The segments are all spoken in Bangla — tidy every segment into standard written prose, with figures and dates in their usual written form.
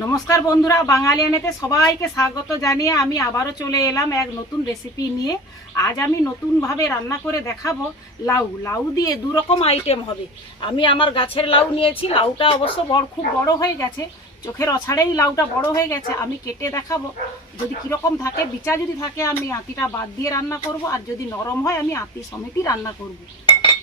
नमस्कार बंधुरा बांगालियानेते सबाइके स्वागत जानिए आमी आबारो चले एलाम एक नतून रेसिपि निये। आज आमी नतून भावे रान्ना करे देखाबो लाउ। लाउ दिए दु रकम आइटेम होबे। आमी आमार गाछेर लाउ नियेछि, लाउटा अवश्य खूब बड़ो हये गेछे, चोखेर अछाड़ेई लाउटा बड़ो हये गेछे। आमी केटे देखाबो, यदि किरकम थाके बिचा यदि थाके आमी आँतिटा बाद दिए रान्ना करब, और यदि नरम हय आमी आँति समेतई रान्ना करब।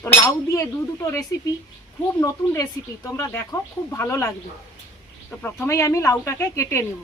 तो लाउ दिए दुटो रेसिपि खूब नतून रेसिपि, तोमरा देखो खूब भालो लागबे। तो प्रथमेই আমি লাউটাকে কেটে নেব।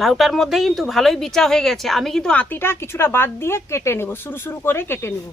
লাউটার মধ্যে কিন্তু ভালোই বিচা হয়ে গেছে, আমি কিন্তু আঁতিটা কিছুটা বাদ দিয়ে কেটে নেব, সরু সরু করে কেটে নেব।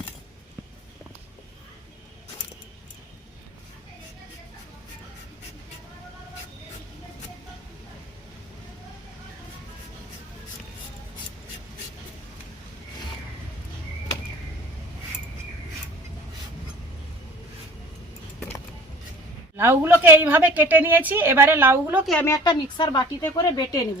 লাউগুলোকে এইভাবে কেটে নিয়েছি। এবারে লাউগুলোকে আমি একটা মিক্সার বাটিতে করে বেটে নেব।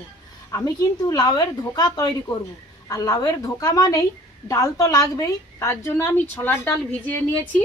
আমি কিন্তু লাউয়ের ধোকা তৈরি করব, আর লাউয়ের ধোকা মানেই ডাল তো লাগবেই। তার জন্য আমি ছোলার ডাল ভিজিয়ে নিয়েছি।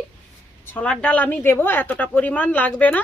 ছোলার ডাল আমি দেব, এতটা পরিমাণ লাগবে না,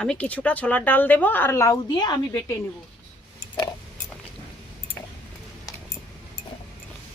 আমি কিছুটা ছোলার ডাল দেব, আর লাউ দিয়ে আমি বেটে নেব।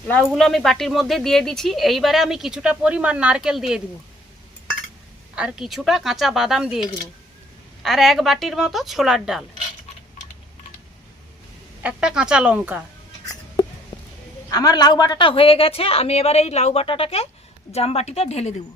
লাউগুলো আমি বাটির মধ্যে দিয়ে দিচ্ছি। এইবারে আমি কিছুটা পরিমাণ নারকেল দিয়ে দিব, আর কিছুটা কাঁচা বাদাম দিয়ে দিব, আর এক বাটির মতো ছোলার ডাল, একটা কাঁচা লঙ্কা। আমার লাউ বাটাটা হয়ে গেছে। আমি এবার এই লাউ বাটাটাকে জামবাটিতে ঢেলে দেব।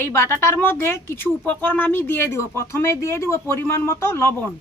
এই বাটাটার মধ্যে কিছু উপকরণ আমি দিয়ে দিব। প্রথমে দিয়ে দিব পরিমাণ মতো লবণ,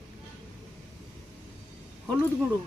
হলুদ গুঁড়ো,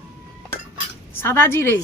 সাদা জিরে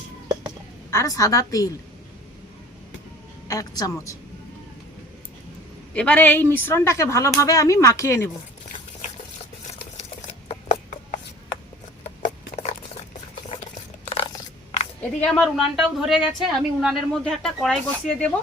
আর সাদা তেল 1 চামচ। এবারে এই মিশ্রণটাকে ভালোভাবে আমি মাখিয়ে নেব। এদিকে আমার উনানটাও ধরে গেছে। আমি উনানের মধ্যে একটা কড়াই বসিয়ে দেব।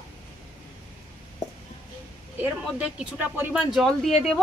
এর মধ্যে কিছুটা পরিমাণ জল দিয়ে দেব।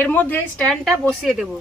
এর মধ্যে স্ট্যান্ডটা বসিয়ে দেব,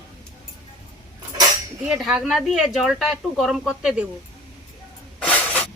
দিয়ে ঢাকনা দিয়ে জলটা একটু গরম করতে দেব।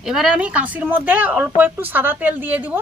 এবারে আমি কাঁচির মধ্যে অল্প একটু সাদা তেল দিয়ে দিব।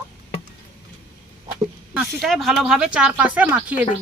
কাঁচিটায় ভালোভাবে চারপাশে মাখিয়ে দেব।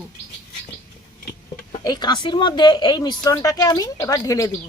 এই কাঁচির মধ্যে এই মিশ্রণটাকে আমি এবার ঢেলে দেব।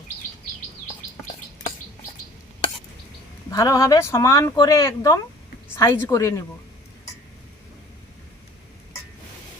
ভালোভাবে সমান করে একদম সাইজ করে নেব।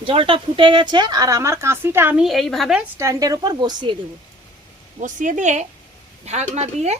জলটা ফুটে গেছে, আর আমার কাঁচিটা আমি এইভাবে স্ট্যান্ডের উপর বসিয়ে দেব। বসিয়ে দিয়ে ঢাকনা দিয়ে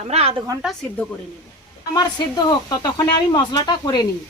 আমরা আধ ঘন্টা সিদ্ধ করে নেব। আমার সিদ্ধ হোক ততক্ষণে আমি মশলাটা করে নিই।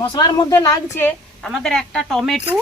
মশলার মধ্যে লাগছে আমাদের একটা টমেটো,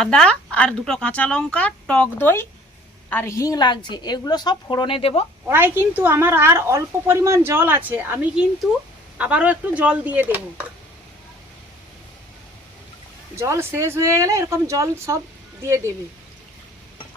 আদা আর দুটো কাঁচা লঙ্কা, টক দই আর হিং লাগছে। এগুলো সব ফোড়নে দেব। কড়াই কিন্তু আমার আর অল্প পরিমাণ জল আছে, আমি কিন্তু আবারও একটু জল দিয়ে দেব। জল শেষ হয়ে গেলে এরকম জল সব দিয়ে দেবে।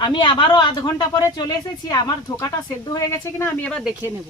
আমি আবারও আধ ঘন্টা পরে চলে এসেছি। আমার ধোকাটা সেদ্ধ হয়ে গেছে কিনা আমি এবার দেখে নেব।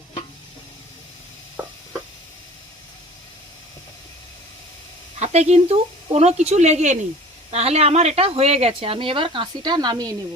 হাতে কিন্তু কোনো কিছু লেগে নেই, তাহলে আমার এটা হয়ে গেছে। আমি এবার কাঁচিটা নামিয়ে নেব।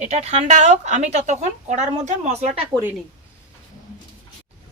এটা ঠান্ডা হোক, আমি ততক্ষণ কড়ার মধ্যে মশলাটা করে নিই।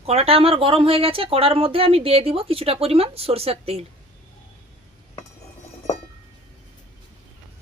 কড়াটা আমার গরম হয়ে গেছে। কড়ার মধ্যে আমি দিয়ে দিব কিছুটা পরিমাণ সরষের তেল।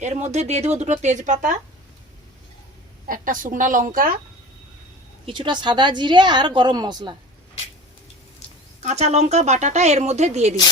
এর মধ্যে দিয়ে দেব দুটো তেজপাতা, একটা শুকনা লঙ্কা, কিছুটা সাদা জিরে আর গরম মশলা, কাঁচা লঙ্কা বাটাটা এর মধ্যে দিয়ে দিব।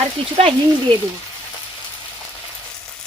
আর কিছুটা হিং দিয়ে দেব।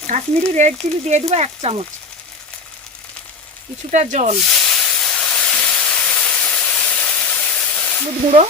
কাশ্মীরি রেড চিলি দিয়ে দেব 1 চামচ, কিছুটা জল, হলুদ গুঁড়ো,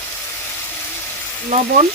লবণ,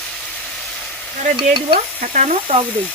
এবারে দিয়ে দিব ফেটানো টক দই।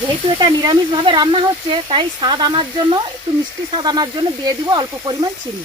যেহেতু এটা নিরামিষভাবে রান্না হচ্ছে, তাই স্বাদ আনার জন্য, একটু মিষ্টি স্বাদ আনার জন্য দিয়ে দিব অল্প পরিমাণ চিনি।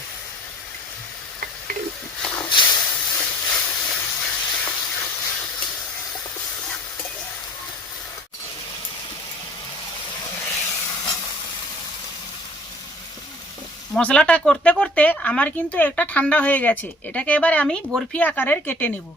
মশলাটা করতে করতে আমার কিন্তু একটা ঠান্ডা হয়ে গেছে। এটাকে এবারে আমি বরফি আকারের কেটে নেব।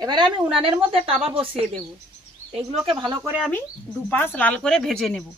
এবারে আমি উনানের মধ্যে তাওয়া বসিয়ে দেব। এগুলোকে ভালো করে আমি দুপাশ লাল করে ভেজে নেব।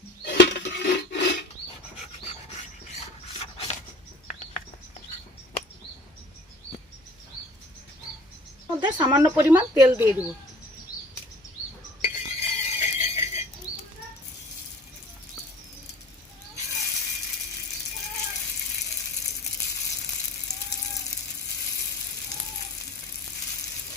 মধ্যে সামান্য পরিমাণ তেল দিয়ে দেব।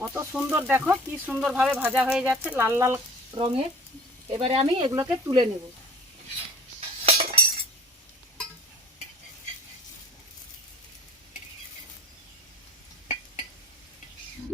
কত সুন্দর, দেখো কি সুন্দরভাবে ভাজা হয়ে যাচ্ছে, লাল লাল রঙের। এবারে আমি এগুলোকে তুলে নেব।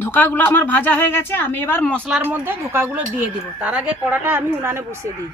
ধোকাগুলো আমার ভাজা হয়ে গেছে। আমি এবার মশলার মধ্যে ধোকাগুলো দিয়ে দিব। তার আগে কড়াটা আমি উনানে বসিয়ে দিই।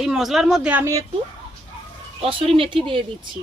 এই মশলার মধ্যে আমি একটু কসুরি মেথি দিয়ে দিচ্ছি।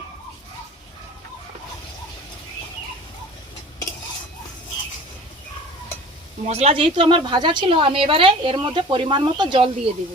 মশলা যেহেতু আমার ভাজা ছিল, আমি এবারে এর মধ্যে পরিমাণ মতো জল দিয়ে দিব।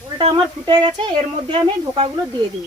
ঝোলটা আমার ফুটে গেছে, এর মধ্যে আমি ধোকাগুলো দিয়ে দিব।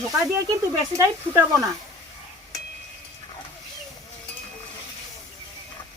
ধোকা দিয়ে কিন্তু বেশি টাইম ফুটাবো না।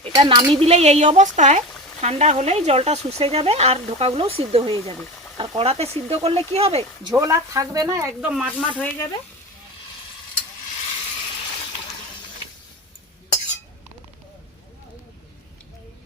এটা নামিয়ে দিলেই এই অবস্থায়, ঠান্ডা হলেই জলটা শুষে যাবে আর ধোকাগুলোও সিদ্ধ হয়ে যাবে। আর কড়াতে সিদ্ধ করলে কি হবে, ঝোল আর থাকবে না, একদম মাটমাট হয়ে যাবে।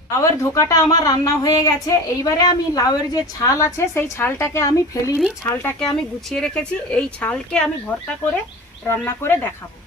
লাউয়ের ধোকাটা আমার রান্না হয়ে গেছে। এইবারে আমি লাউয়ের যে ছাল আছে সেই ছালটাকে আমি ফেলিনি, ছালটাকে আমি গুছিয়ে রেখেছি। এই ছালকে আমি ভর্তা করে রান্না করে দেখাবো।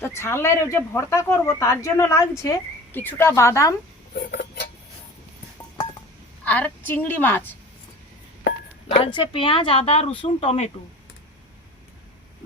তো ছালের যে ভর্তা করব তার জন্য লাগছে কিছুটা বাদাম আর চিংড়ি মাছ, লাগছে পেঁয়াজ, আদা, রসুন, টমেটো,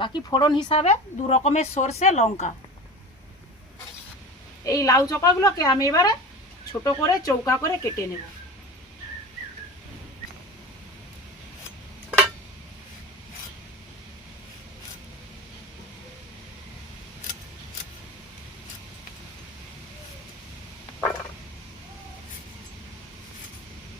বাকি ফোড়ন হিসাবে 2 রকমের সরষে, লঙ্কা। এই লাউ চোপাগুলোকে আমি এবারে ছোট করে চৌকা করে কেটে নেব।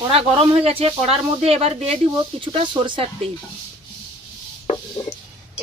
কড়া গরম হয়ে গেছে, কড়ার মধ্যে এবার দিয়ে দিব কিছুটা সরষের তেল।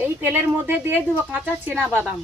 এই তেলের মধ্যে দিয়ে দিব কাঁচা চেনা বাদাম।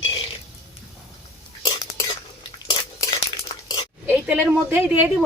এই তেলের মধ্যেই দিয়ে দিব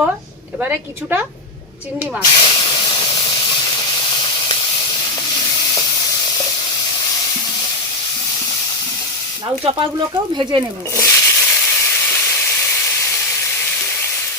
এবারে কিছুটা চিংড়ি মাছ। লাউ চপাগুলোকেও ভেজে নেব।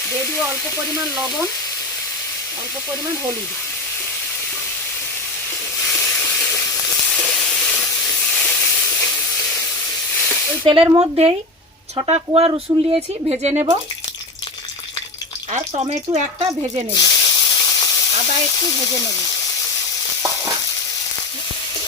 দিয়ে দিব অল্প পরিমাণ লবণ, অল্প পরিমাণ হলুদ। এই তেলের মধ্যেই 6টা কোয়া রসুন দিয়েছি, ভেজে নেব। আর টমেটো একটা ভেজে নেব, আদা একটু ভেজে নেব।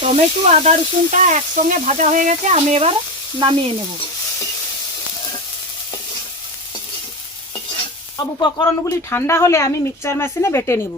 টমেটো, আদা, রসুনটা একসঙ্গে ভাজা হয়ে গেছে, আমি এবার নামিয়ে নেব। সব উপকরণগুলি ঠান্ডা হলে আমি মিক্সচার মেশিনে বেটে নেব।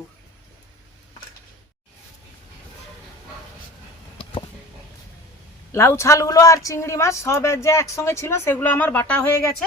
লাউ ছালগুলো আর চিংড়ি মাছ সব যে একসঙ্গে ছিল সেগুলো আমার বাটা হয়ে গেছে।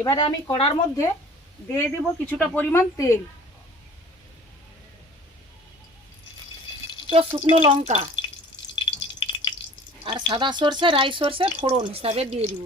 এবারে আমি কড়ার মধ্যে দিয়ে দিব কিছুটা পরিমাণ তেল, তো শুকনো লঙ্কা আর সাদা সরষে, রাই সরষে ফোড়ন হিসাবে দিয়ে দিব।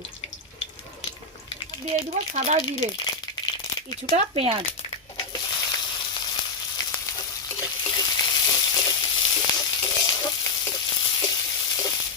দিয়ে দিব সাদা জিরে, কিছুটা পেঁয়াজ।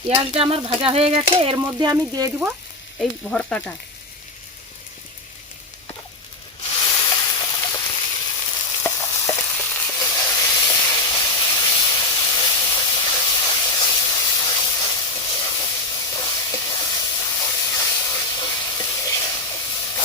পেঁয়াজটা আমার ভাজা হয়ে গেছে, এর মধ্যে আমি দিয়ে দিব এই ভর্তাটা।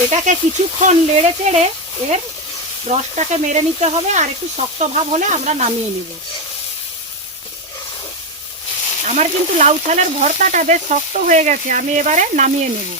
এটাকে কিছুক্ষণ নেড়ে চেড়ে এর রসটাকে মেরে নিতে হবে, আর একটু শক্ত ভাব হলে আমরা নামিয়ে নেব। আমার কিন্তু লাউ ছালের ভর্তাটা বেশ শক্ত হয়ে গেছে, আমি এবারে নামিয়ে নেব।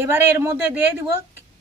এবারে এর মধ্যে দিয়ে দিব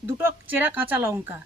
দুটো চেরা কাঁচা লঙ্কা,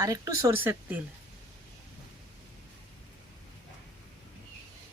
আর একটু সরষের তেল।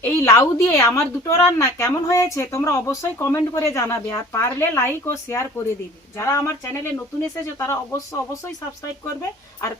এই লাউ দিয়ে আমার দুটো রান্না কেমন হয়েছে তোমরা অবশ্যই কমেন্ট করে জানাবে, আর পারলে লাইক ও শেয়ার করে দেবে। যারা আমার চ্যানেলে নতুন এসেছে তারা অবশ্যই সাবস্ক্রাইব করবে, আর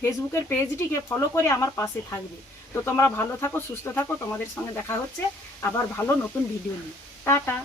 ফেসবুকের পেজটিকে ফলো করে আমার পাশে থাকবে। তো তোমরা ভালো থাকো, সুস্থ থাকো, তোমাদের সঙ্গে দেখা হচ্ছে আবার ভালো নতুন ভিডিও নিয়ে। টাটা।